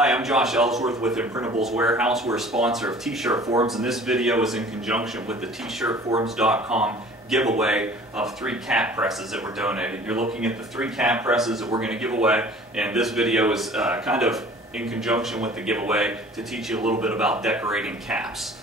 Hi, I'm Josh Ellsworth with Imprintables Warehouse. We're a sponsor of T-shirt forums, and this video is in conjunction with the t-shirtforums.com giveaway of 3 cap presses that were donated. You're looking at the 3 cap presses that we're going to give away, and this video is kind of in conjunction with the giveaway to teach you a little bit about decorating caps.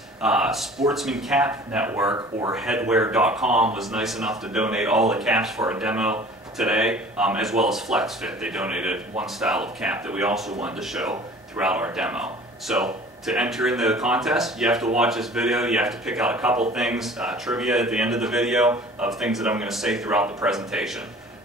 Sportsman Cap Network, or Headwear.com, was nice enough to donate all the caps for a demo today, as well as FlexFit. They donated one style of cap that we also wanted to show throughout our demo. So to enter in the contest, you have to watch this video. You have to pick out a couple things, trivia at the end of the video, of things that I'm going to say throughout the presentation.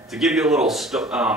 To give you a little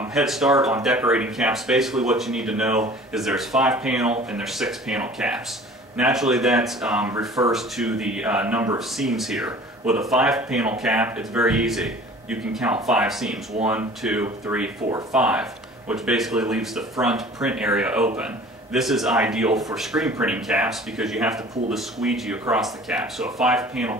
head start on decorating caps, basically what you need to know is there's 5-panel and there's 6-panel caps. Naturally, that refers to the number of seams here. With a 5-panel cap, it's very easy. You can count 5 seams, 1, 2, 3, 4, 5, which basically leaves the front print area open. This is ideal for screen printing caps because you have to pull the squeegee across the cap. So a 5-panel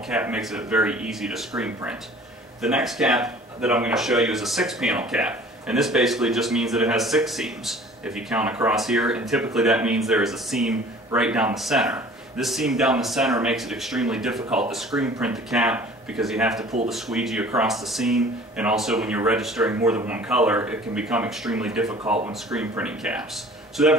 cap makes it very easy to screen print. The next cap that I'm going to show you is a 6-panel cap, and this basically just means that it has 6 seams if you count across here, and typically that means there is a seam right down the center. This seam down the center makes it extremely difficult to screen print the cap because you have to pull the squeegee across the seam, and also when you're registering more than one color, it can become extremely difficult when screen printing caps. So that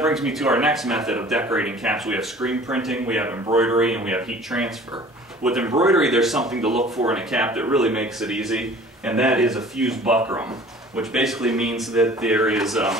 brings me to our next method of decorating caps. We have screen printing, we have embroidery, and we have heat transfer. With embroidery, there's something to look for in a cap that really makes it easy, and that is a fused buckram, which basically means that there is a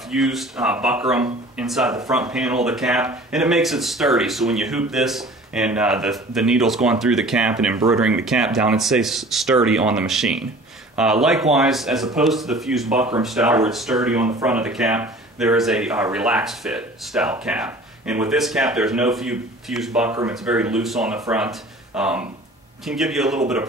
fused buckram inside the front panel of the cap, and it makes it sturdy. So when you hoop this and the needle's going through the cap and embroidering the cap down, it stays sturdy on the machine. Likewise, as opposed to the fused buckram style where it's sturdy on the front of the cap, there is a relaxed fit style cap. And with this cap, there's no fused buckram. It's very loose on the front. Can give you a little bit of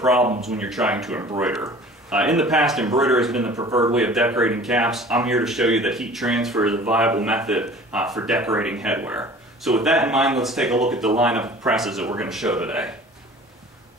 problems when you're trying to embroider. In the past, embroidery has been the preferred way of decorating caps. I'm here to show you that heat transfer is a viable method for decorating headwear. So with that in mind, let's take a look at the line of presses that we're going to show today.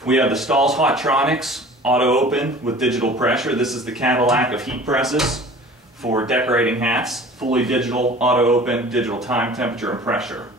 We have the Stahl's Hotronics Auto Open with digital pressure. This is the Cadillac of heat presses for decorating hats. Fully digital, auto open, digital time, temperature, and pressure.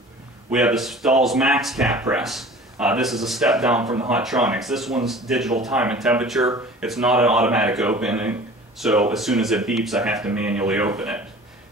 We have the Stahl's Max Cap Press. This is a step down from the Hotronics. This one's digital time and temperature. It's not an automatic opening, so as soon as it beeps, I have to manually open it.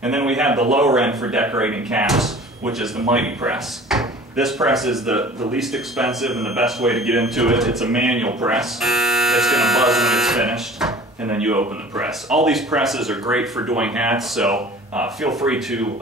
And then we have the lower end for decorating caps, which is the Mighty Press. This press is the least expensive and the best way to get into it. It's a manual press. It's going to buzz when it's finished, and then you open the press. All these presses are great for doing hats, so feel free to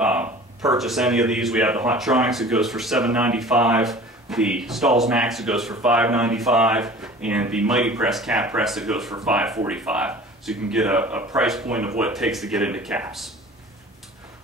purchase any of these. We have the Hotronics, it goes for $7.95. The Stahl's Max, it goes for $5.95, and the Mighty Press Cap Press, it goes for $5.45. So you can get a price point of what it takes to get into caps.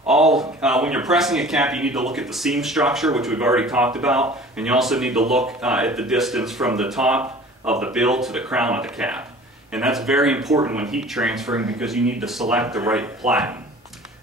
When you're pressing a cap, you need to look at the seam structure, which we've already talked about, and you also need to look at the distance from the top of the bill to the crown of the cap. And that's very important when heat transferring because you need to select the right platen.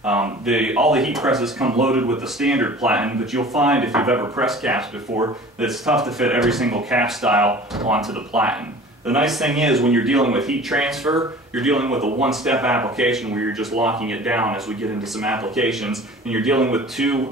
All the heat presses come loaded with the standard platen, but you'll find if you've ever pressed caps before that it's tough to fit every single cap style onto the platen. The nice thing is when you're dealing with heat transfer, you're dealing with a one-step application where you're just locking it down as we get into some applications, and you're dealing with 2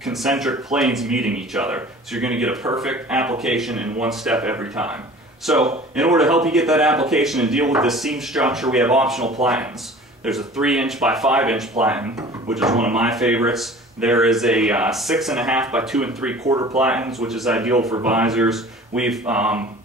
concentric planes meeting each other. So you're going to get a perfect application in one step every time. So in order to help you get that application and deal with this seam structure, we have optional platens. There's a 3-inch by 5-inch platen, which is one of my favorites. There is a 6.5 by 2 3/4 platens, which is ideal for visors. We've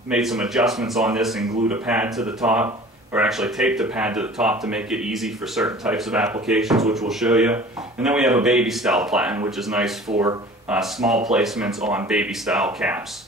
made some adjustments on this and glued a pad to the top, or actually taped a pad to the top to make it easy for certain types of applications, which we'll show you. And then we have a baby style platen, which is nice for small placements on baby style caps.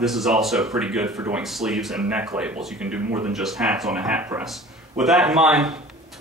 This is also pretty good for doing sleeves and neck labels. You can do more than just hats on a hat press. With that in mind,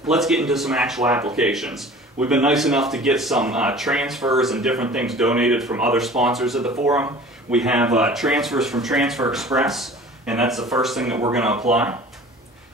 let's get into some actual applications. We've been nice enough to get some transfers and different things donated from other sponsors of the forum. We have transfers from Transfer Express, and that's the first thing that we're going to apply.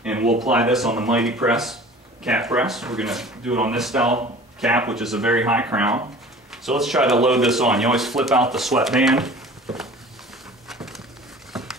And we'll apply this on the Mighty Press Cap Press. We're going to do it on this style cap, which is a very high crown. So let's try to load this on. You always flip out the sweatband.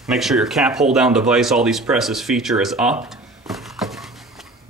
Make sure your cap hold down device, all these presses feature, is up.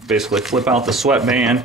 Basically flip out the sweatband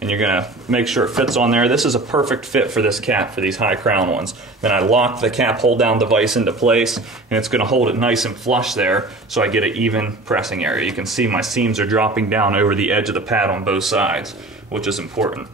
and you're going to make sure it fits on there. This is a perfect fit for this cap, for these high crown ones. Then I lock the cap hold down device into place, and it's going to hold it nice and flush there so I get an even pressing area. You can see my seams are dropping down over the edge of the pad on both sides, which is important.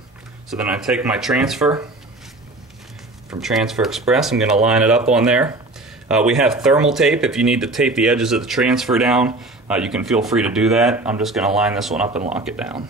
So then I take my transfer from Transfer Express. I'm going to line it up on there. We have thermal tape. If you need to tape the edges of the transfer down, you can feel free to do that. I'm just going to line this one up and lock it down.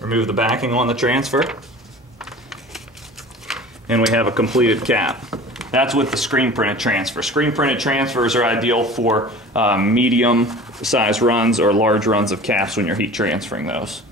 Remove the backing on the transfer, and we have a completed cap. That's with the screen printed transfer. Screen printed transfers are ideal for medium size runs or large runs of caps when you're heat transferring those.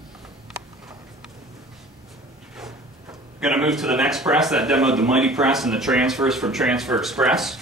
Going to move to the next press. That demoed the Mighty Press and the transfers from Transfer Express.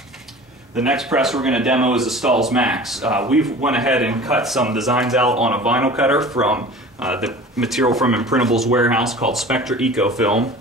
The next press we're going to demo is the Stahls Max. We've went ahead and cut some designs out on a vinyl cutter from the material from Imprintables Warehouse called Spectra Eco Film.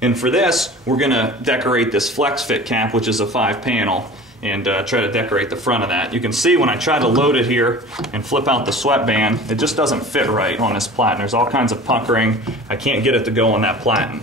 And for this, we're going to decorate this flex fit cap, which is a 5-panel, and try to decorate the front of that. You can see when I try to load it here and flip out the sweatband, it just doesn't fit right on this platen. There's all kinds of puckering. I can't get it to go on that platen.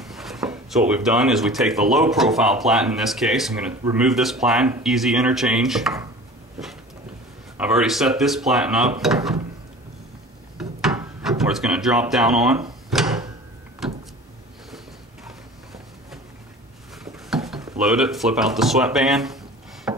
So what we've done is we take the low profile platen in this case. I'm going to remove this platen, easy interchange. I've already set this platen up where it's going to drop down on. Load it, flip out the sweatband,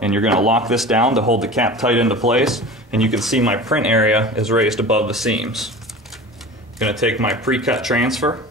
and you're going to lock this down to hold the cap tight into place. And you can see my print area is raised above the seams. I'm going to take my pre-cut transfer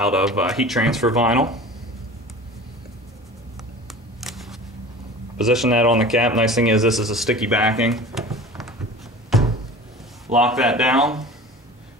out of heat transfer vinyl. Position that on the cap. Nice thing is this is a sticky backing. Lock that down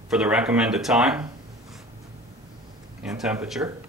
for the recommended time and temperature.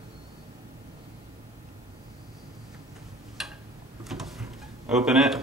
Open it,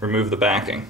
remove the backing.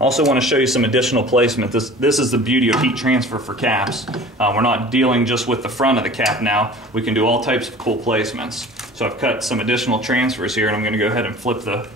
Also want to show you some additional placement. This is the beauty of heat transfer for caps. We're not dealing just with the front of the cap now. We can do all types of cool placements. So I've cut some additional transfers here, and I'm going to go ahead and flip the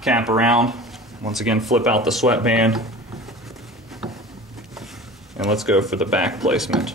cap around. Once again, flip out the sweatband. And let's go for the back placement.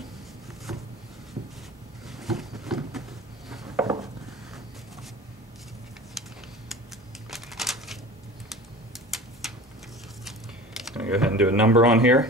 Go ahead and do a number on here.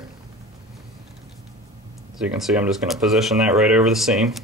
So you can see I'm just going to position that right over the seam.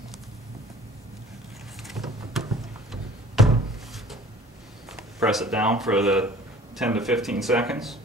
Press it down for the 10 to 15 seconds.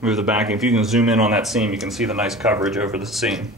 Move the backing. If you can zoom in on that seam, you can see the nice coverage over the seam.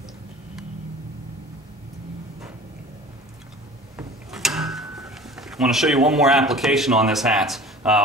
I want to show you one more application on this hat.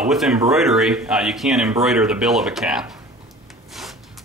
With embroidery, you can embroider the bill of a cap.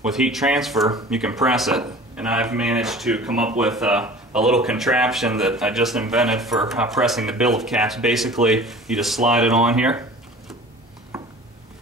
With heat transfer, you can press it, and I've managed to come up with a little contraption that I just invented for pressing the bill of caps. Basically, you just slide it on here.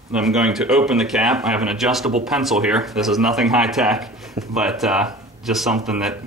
And I'm going to open the cap. I have an adjustable pencil here. This is nothing high-tech, but just something that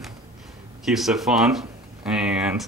keeps it fun. And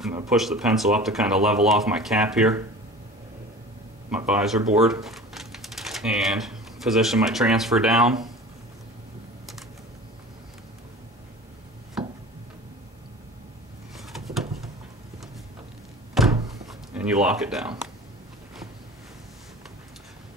I'm going to push the pencil up to kind of level off my cap here, my visor board, and position my transfer down. And you lock it down.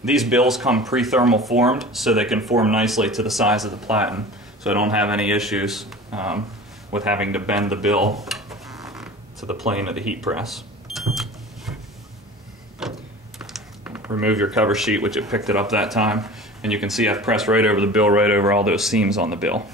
These bills come pre-thermal formed, so they can form nicely to the size of the platen, so I don't have any issues with having to bend the bill to the plane of the heat press. Remove your cover sheet, which it picked it up that time, and you can see I've pressed right over the bill, right over all those seams on the bill.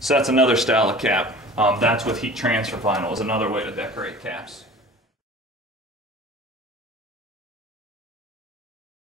So that's another style of cap. That's with heat transfer vinyl, is another way to decorate caps.